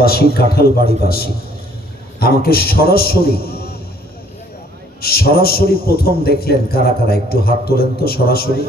বাসী কাঁঠালবাড়িবাসী আমাকে সরাসরি প্রথম দেখলেন কারা কারা, একটু হাত তোলেন তো সরাসরি।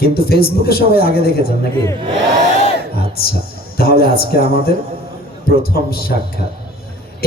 কিন্তু ফেসবুকে সবাই আগে দেখেছেন নাকি? আচ্ছা, তাহলে আজকে আমাদের প্রথম সাক্ষাৎ,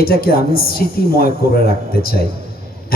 এটাকে আমি স্মৃতিময় করে রাখতে চাই।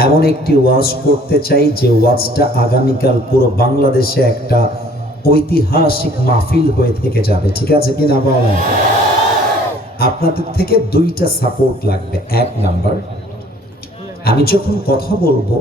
এমন একটি ওয়াজ করতে চাই যে ওয়াজটা আগামীকাল পুরো বাংলাদেশে একটা ঐতিহাসিক মাহফিল হয়ে থেকে যাবে। ঠিক আছে কিনা বলেন? আপনাদের থেকে দুইটা সাপোর্ট লাগবে। এক নাম্বার, আমি যখন কথা বলবো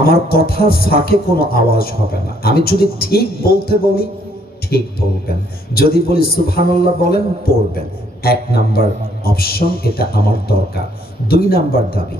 আমার কথার ফাঁকে কোনো আওয়াজ হবে না। আমি যদি ঠিক বলতে বলি ঠিক বলবেন, যদি বলি সুবহানাল্লাহ বলেন পড়বেন। এক নাম্বার অপশন, এটা আমার দরকার। দুই নাম্বার দাবি,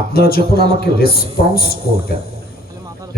আপনারা যখন আমাকে রেসপন্স করবেন,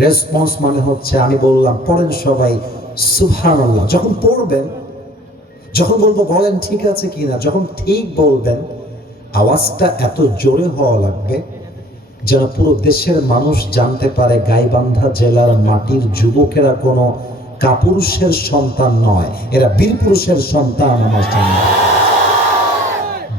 রেসপন্স মানে হচ্ছে আমি বললাম পড়েন সবাই সুবহানাল্লাহ, যখন পড়বেন, যখন বলবো বলেন ঠিক আছে কিনা, যখন ঠিক বলবেন আওয়াজটা এত জোরে হওয়া লাগবে যেন পুরো দেশের মানুষ জানতে পারে গাইবান্ধা জেলার মাটির যুবকেরা কোনো কাপুরুষের সন্তান নয়, এরা বীর পুরুষের সন্তান। আমার জন্য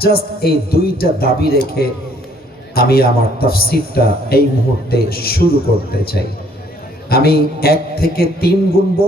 জাস্ট এই দুইটা দাবি রেখে আমি আমার তাফসীরটা এই মুহূর্তে শুরু করতে চাই। আমি 1 থেকে 3 গুনবো।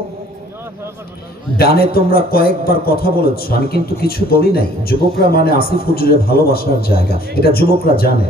ডানে তোমরা কয়েকবার কথা বলেছো, আমি কিন্তু কিছু বলি নাই। যুবকরা মানে আসিফ হুজুরের ভালোবাসার জায়গা, এটা যুবকরা জানে।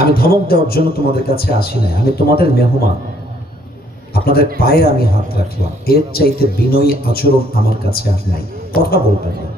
আমি ধমক দেওয়ার জন্য তোমাদের কাছে আসি নাই, আমি তোমাদের মেহমান। আপনাদের পায়ে আমি হাত রাখলাম, এর চাইতে বিনয়ী আচরণ আমার কাছে আর নাই। কথা বলবেন না,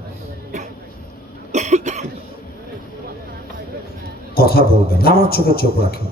কথা বলবেন না, আমার চোখে চোখ রাখেন।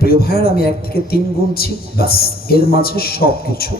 প্রিয় ভাইয়ের, আমি 1 থেকে 3 গুনছি, ব্যাস এর মাঝে সবকিছু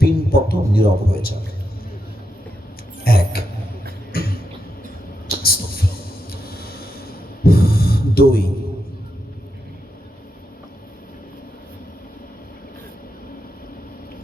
পিনপত নীরব হয়ে যাবে। 1, 2,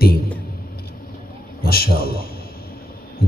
3। মাশাআল্লাহ,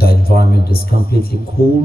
the environment is completely cool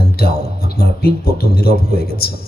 and down. আপনারা পিনপত নীরব হয়ে গেছেন।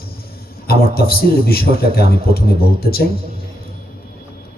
আমার তাফসীরের বিষয়টাকে আমি প্রথমে বলতে চাই।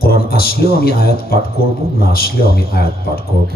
কোরআন আসলেও আমি আয়াত পাঠ করব, না আসলেও আমি আয়াত পাঠ করব,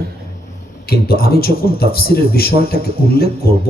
কিন্তু আমি যখন তাফসীরের বিষয়টাকে উল্লেখ করব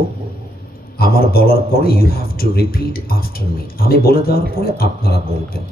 আমার বলার পরে you have to repeat after me. আমি বলে দেওয়ার পরে আপনারা বলবেন।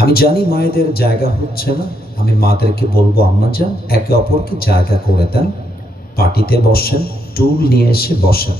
আমি জানি মায়েদের জায়গা হচ্ছে না, আমি মাদেরকে বলবো আম্মা যান একে অপরকে জায়গা করে দেন, পার্টিতে বসেন, টুল নিয়ে এসে বসেন।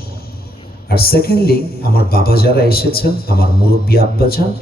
আর সেকেন্ডলি, আমার বাবা যারা এসেছেন, আমার মুরব্বী আব্বা যান,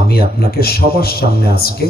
আমি আপনাকে সবার সামনে আজকে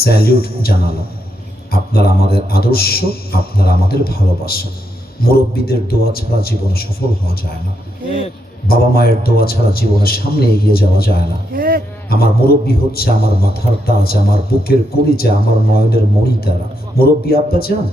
স্যালিউট জানালাম। আপনারা আমাদের আদর্শ, আপনারা আমাদের ভালোবাসা। মুরব্বীদের দোয়া ছাড়া জীবনে সফল হওয়া যায় না, বাবা মায়ের দোয়া ছাড়া জীবনের সামনে এগিয়ে যাওয়া যায় না। আমার মুরব্বী হচ্ছে আমার মাথার তাজ, আমার বুকের কলিজা, আমার নয়নের মণি তারা। মুরব্বী আব্বা যান,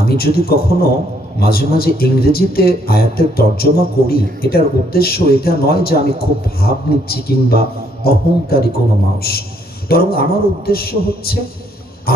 আমি যদি কখনো মাঝে মাঝে ইংরেজিতে আয়াতের তর্জমা করি, এটার উদ্দেশ্য এটা নয় যে আমি খুব ভাব নিচ্ছি কিংবা অহংকারী কোনো মানুষ, বরং আমার উদ্দেশ্য হচ্ছে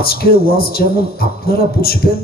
আজকের ওয়াজ যেমন আপনারা বুঝবেন,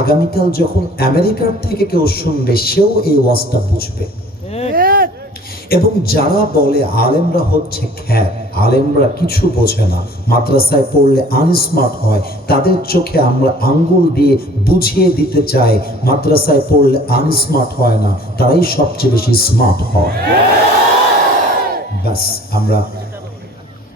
আগামীকাল যখন আমেরিকার থেকে কেউ শুনবে সেও এই ওয়াজটা বুঝবে। এবং যারা বলে আলেমরা হচ্ছে খ্যাত, আলেমরা কিছু বোঝে না, মাদ্রাসায় পড়লে আনস্মার্ট হয়, তাদের চোখে আমরা আঙ্গুল দিয়ে বুঝিয়ে দিতে চাই মাদ্রাসায় পড়লে আনস্মার্ট হয় না, তারাই সবচেয়ে বেশি স্মার্ট হয়। ব্যাস, আমরা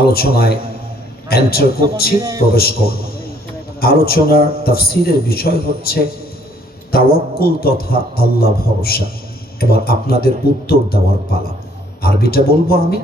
আলোচনায় এন্টার করছি, প্রবেশ করব। আলোচনার তাফসীরের বিষয় হচ্ছে তাওয়াক্কুল তথা আল্লাহ ভরসা। এবার আপনাদের উত্তর দেওয়ার পালা। আরবিটা বলবো আমি,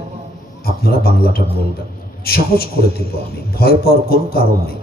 আপনারা বাংলাটা বলবেন, সহজ করে দিব আমি, ভয় পাওয়ার কোনো কারণ নেই।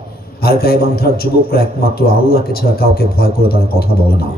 আর গাইবান্ধার যুবকরা একমাত্র আল্লাহকে ছাড়া কাউকে ভয় করে তারা কথা বলে না।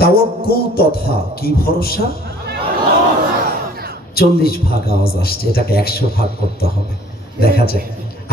তাওয়াক্কুল তথা কি ভরসা? 40 ভাগ আওয়াজ আসছে, এটাকে 100 ভাগ করতে হবে, দেখা যায়।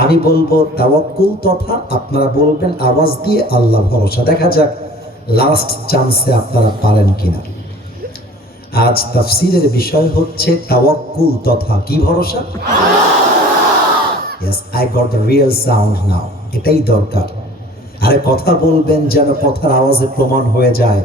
আমি বলবো তাওয়াক্কুল তথা, আপনারা বলবেন আওয়াজ দিয়ে আল্লাহ ভরসা। দেখা যাক লাস্ট চান্সে আপনারা পারেন কিনা। আজ তাফসীরের বিষয় হচ্ছে তাওয়াক্কুল তথা কি ভরসা? Yes, I got the real sound now. এটাই দরকার। আরে কথা বলবেন যেন কথার আওয়াজে প্রমাণ হয়ে যায়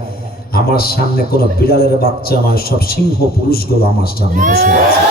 আমার সামনে কোনো বিড়ালের বাচ্চা নয়, সব সিংহ পুরুষগুলো আমার সামনে বসে আছে।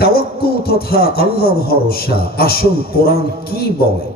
তাওয়াক্কুল তথা আল্লাহ ভরসা। আসুন কোরআন কি বলে,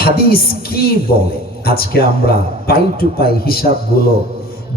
হাদিস কি বলে, আজকে আমরা পাই টু পাই হিসাবগুলো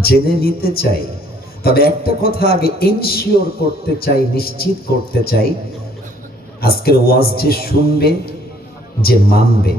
জেনে নিতে চাই। তবে একটা কথা আগে এনশিওর করতে চাই, নিশ্চিত করতে চাই, আজকের ওয়াজ যে শুনবে, যে মানবে,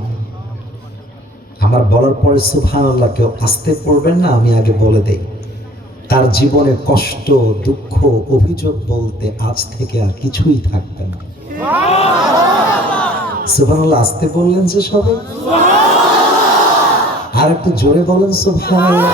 আমার বলার পরে সুবহানাল্লাহ কেউ আসতে পড়বেন না, আমি আগে বলে দেই, তার জীবনে কষ্ট, দুঃখ, অভিযোগ বলতে আজ থেকে আর কিছুই থাকবে না। সুবহানাল্লাহ আসতে বললেন যে সবাই, আর একটু জোরে বলেন সুবহানাল্লাহ।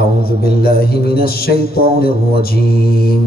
আউযু বিল্লাহি মিনাশ শাইতানির রাজীম।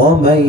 ومن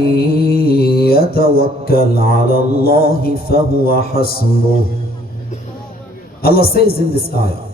يتوكل على الله فهو حسبه. Allah says in this ayah,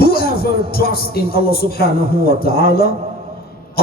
whoever trusts in Allah subhanahu wa ta'ala,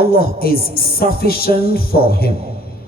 Allah is sufficient for him.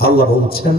Allah বলছেন,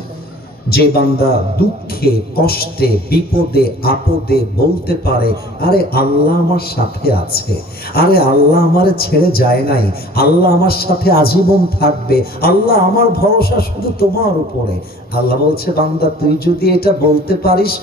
যে বান্দা দুঃখে, কষ্টে, বিপদে, আপদে বলতে পারে, আরে আল্লাহ আমার সাথে আছে, আরে আল্লাহ আমারে ছেড়ে যায় নাই, আল্লাহ আমার সাথে আজীবন থাকবে, আল্লাহ আমার ভরসা শুধু তোমার উপরে। আল্লাহ বলছে, বান্দা তুই যদি এটা বলতে পারিস,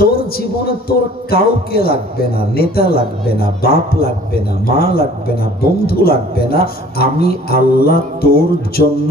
তোর জীবনে তোর কাউকে লাগবে না, নেতা লাগবে না, বাপ লাগবে না, মা লাগবে না, বন্ধু লাগবে না, আমি আল্লাহ তোর জন্য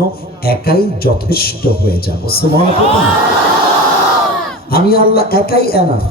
একাই যথেষ্ট হয়ে যাব। সুবহানাল্লাহ, আমি আল্লাহ একাই enough.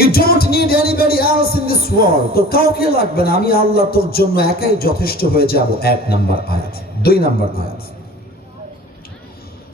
You don't need anybody else in this world. তোর কাউকে লাগবে না, আমি আল্লাহ তোর জন্য একাই যথেষ্ট হয়ে যাব। 1 নম্বর আয়াত। 2 নম্বর আয়াত,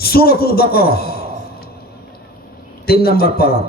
সূরাতুল বাকারাহ 3 নম্বর পারা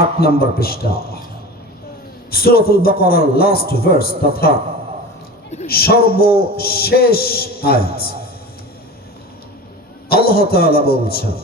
8 নম্বর পৃষ্ঠা। সূরাতুল বাকারার লাস্ট ভার্স তথা সর্বশেষ আয়াত। আল্লাহ তাআলা বলছেন,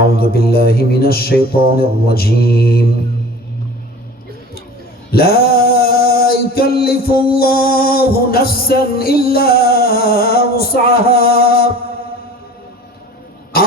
আউযু বিল্লাহি মিনাশ শাইতানির রাজীম। লা ইউকাল্লিফুল্লাহু নাফসান ইল্লা উসআহা।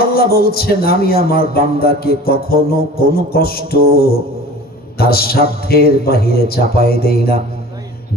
আল্লাহ বলছেন, আমি আমার বান্দাকে কখনো কোনো কষ্ট তার সাধ্যের বাহিরে চাপাই দেই না।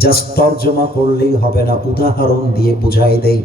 জাস্ট তর্জমা করলেই হবে না, উদাহরণ দিয়ে বুঝাই দেই।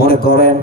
মনে করেন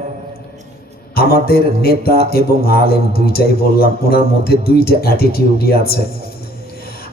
আমাদের নেতা এবং আলেম দুইটাই বললাম, ওনার মধ্যে দুইটা অ্যাটিটিউডই আছে।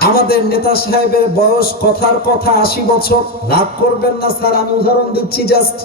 আমাদের নেতা সাহেবের বয়স কথার কথা 80 বছর। রাগ করবেন না স্যার, আমি উদাহরণ দিচ্ছি জাস্ট।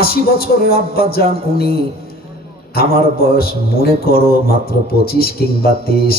80 বছরের আব্বা যান উনি, আমার বয়স মনে করো মাত্র 25 কিংবা 30।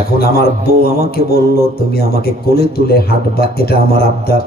এখন আমার বউ আমাকে বলল, তুমি আমাকে কোলে তুলে হাঁটবা, এটা আমার আবদার।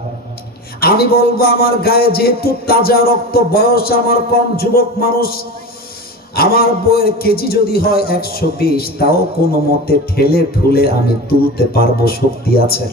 আমি বলবো, আমার গায়ে যেহেতু তাজা রক্ত, বয়স আমার কম, যুবক মানুষ, আমার বউয়ের কেজি যদি হয় 120, তাও কোনো মতে ঠেলে ঠুলে আমি তুলতে পারবো, শক্তি আছে।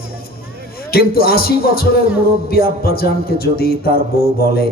কিন্তু 80 বছরের মুরব্বী আব্বা জানকে যদি তার বউ বলে,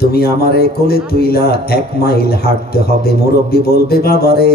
তুমি আমারে কোলে তুইলা 1 মাইল হাঁটতে হবে, মুরব্বী বলবে, বাবারে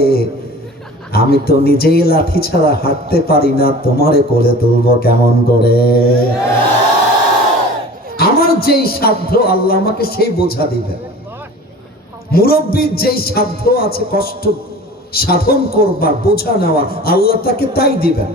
আমি তো নিজেই লাঠি ছাড়া হাঁটতে পারি না, তোমারে কোলে তুলবো কেমন করে? আমার যেই সাধ্য আল্লাহ আমাকে সেই বোঝা দিবে। মুরব্বীর যেই সাধ্য আছে কষ্ট সাধন করবার, বোঝা নেওয়ার, আল্লাহ তাকে তাই দিবেন।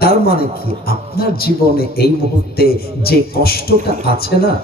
তার মানে কি, আপনার জীবনে এই মুহূর্তে যে কষ্টটা আছে না,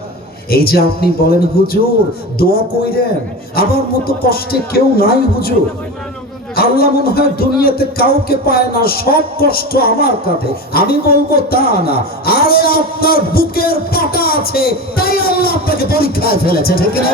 এই যে আপনি বলেন হুজুর দোয়া কইরেন, আমার মতো কষ্টে কেউ নাই হুজুর, আল্লাহ মনে হয় দুনিয়াতে কাউকে পায় না, সব কষ্ট আমার কাঁধে, আমি বলবো তা না। আরে আপনার বুকের পাটা আছে, তাই আল্লাহ আপনাকে পরীক্ষায় ফেলেছে, ঠিক না?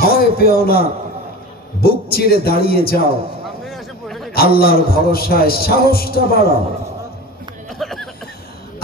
ভয় পেও না, বুক চিরে দাঁড়িয়ে যাও, আল্লাহর ভরসায় সাহসটা বাড়াও,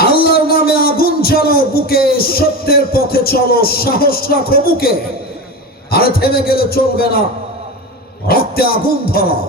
আল্লাহর নামে আগুন জ্বালাও বুকে, সত্যের পথে চলো, সাহস রাখো বুকে। আরে থেমে গেলে চলবে না, রক্তে আগুন ধরাও,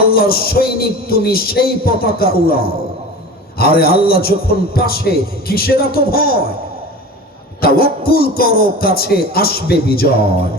আল্লাহর সৈনিক তুমি, সেই পতাকা উড়াও। আরে আল্লাহ যখন পাশে, কিসের এত ভয়? তাওয়াক্কুল করো, কাছে আসবে বিজয়।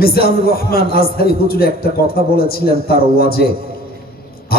মিজানুর রহমান আজহারি হুজুর একটা কথা বলেছিলেন তার ওয়াজে,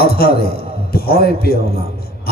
আধারে ভয় পেও না,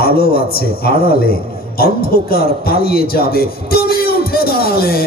আলো আছে আড়ালে, অন্ধকার পালিয়ে যাবে তুমি উঠে দাঁড়ালে।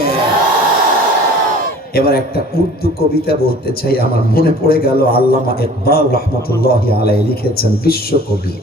এবার একটা উর্দু কবিতা বলতে চাই, আমার মনে পড়ে গেল আল্লামা ইকবাল রহমতুল্লাহি আলাইহি লিখেছেন, বিশ্বকবি,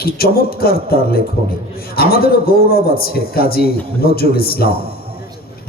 কি চমৎকার তার লেখনী। আমাদেরও গৌরব আছে কাজী নজরুল ইসলাম,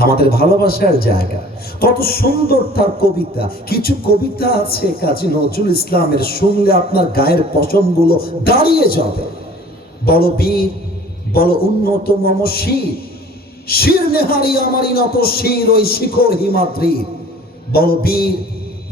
আমাদের ভালোবাসার জায়গা, কত সুন্দর তার কবিতা। কিছু কবিতা আছে কাজী নজরুল ইসলামের, শুনলে আপনার গায়ের পশমগুলো দাঁড়িয়ে যাবে। বড় বীর, বড় উন্নত মম শির, শির নেহারি আমারই নত শির ওই শিখর হিমাদ্রির। বড় বীর,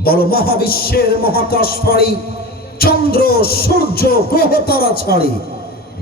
বড় মহাবিশ্বের মহাকাশ ফাড়ি, চন্দ্র সূর্য গ্রহ তারা ছাড়ি,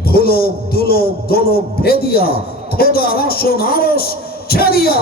ভুলক দুলক দোলক ভেদিয়া খোদার আসন আরশ ছেড়িয়া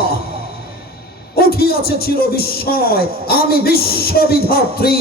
উঠিয়াছে চির বিস্ময়, আমি বিশ্ববিধাত্রী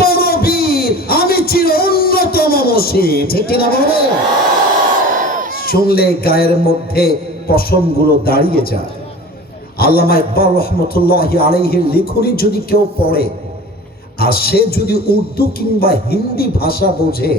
বড় বীর, আমি চির উন্নত মমসী। ঠিক কিনা বলে? শুনলে গায়ের মধ্যে পশমগুলো দাঁড়িয়ে যায়। আল্লামা ইকবাল রহমতুল্লাহি আলাইহির লেখনী যদি কেউ পড়ে আর সে যদি উর্দু কিংবা হিন্দি ভাষা বোঝে,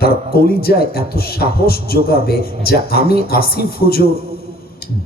তার কলিজায় এত সাহস যোগাবে যা আমি আসিফ হুজুর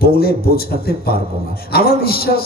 বলে বোঝাতে পারবো না। আমার বিশ্বাস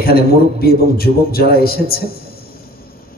এখানে মুরব্বী এবং যুবক যারা এসেছে,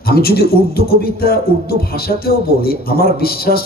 আমি যদি উর্দু কবিতা উর্দু ভাষাতেও বলি, আমার বিশ্বাস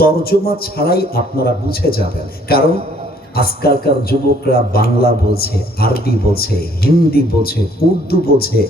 তর্জমা ছাড়াই আপনারা বুঝে যাবেন। কারণ আজকালকার যুবকরা বাংলা বোঝে, আরবি বোঝে, হিন্দি বোঝে, উর্দু বোঝে,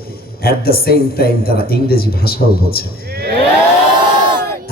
অ্যাট দ্য সেম টাইম তারা ইংরেজি ভাষাও বোঝে।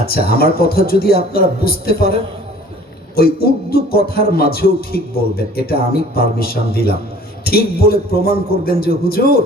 আচ্ছা, আমার কথা যদি আপনারা বুঝতে পারেন, ওই উর্দু কথার মাঝেও ঠিক বলবেন, এটা আমি পারমিশন দিলাম। ঠিক বলে প্রমাণ করবেন যে হুজুর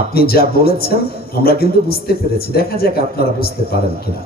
আপনি যা বলেছেন আমরা কিন্তু বুঝতে পেরেছি। দেখা যাক আপনারা বুঝতে পারেন কিনা।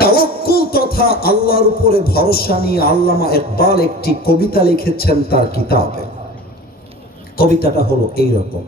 তাওয়াক্কুল তথা আল্লাহর উপরে ভরসা নিয়ে আল্লামা ইকবাল একটি কবিতা লিখেছেন তার কিতাবে। কবিতাটা হলো এইরকম,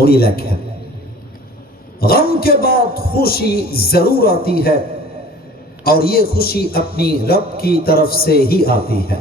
উনি লেখেন, গম কে বাদ খুশি জরুর আতি হ্যায় और ये खुशी अपनी रब की तरफ से ही आती है।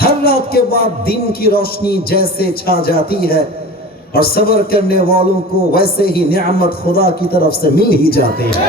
हर रात के बाद दिन की रोशनी जैसे छा जाती है और सब्र करने वालों को वैसे ही नियामत खुदा की तरफ से मिल ही जाती है।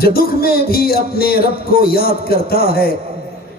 जो दुख में भी अपने रब को याद करता है,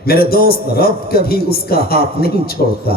मेरे दोस्त रब कभी उसका हाथ नहीं छोड़ता।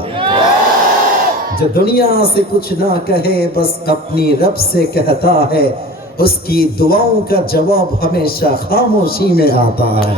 जो दुनिया से कुछ ना कहे बस अपनी रब से कहता है, उसकी दुआओं का जवाब हमेशा खामोशी में आता है।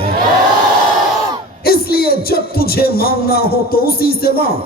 इसलिए जब तुझे मांगना हो तो उसी से मांग,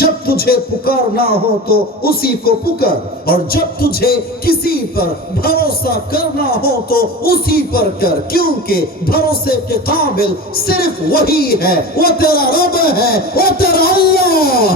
जब तुझे पुकारना हो तो उसी को पुकार, और जब तुझे किसी पर भरोसा करना हो तो उसी पर कर, क्योंकि भरोसे के काबिल सिर्फ वही है, वो तेरा रब है, वो तेरा अल्लाह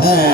है।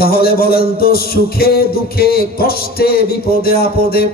তাহলে বলেন তো, সুখে দুঃখে কষ্টে বিপদে আপদে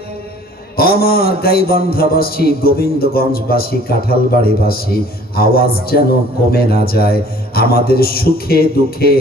আমার গাইবান্ধাবাসী, গোবিন্দগঞ্জবাসী, কাঁঠালবাড়িবাসী আওয়াজ যেন কমে না যায়। আমাদের সুখে দুঃখে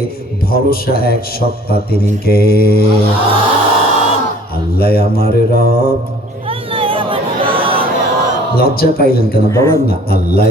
ভরসা এক সত্তা, তিনি কে? আল্লাহ আমার রব। লজ্জা পাইলেন কেন? বলেন না, আল্লাহ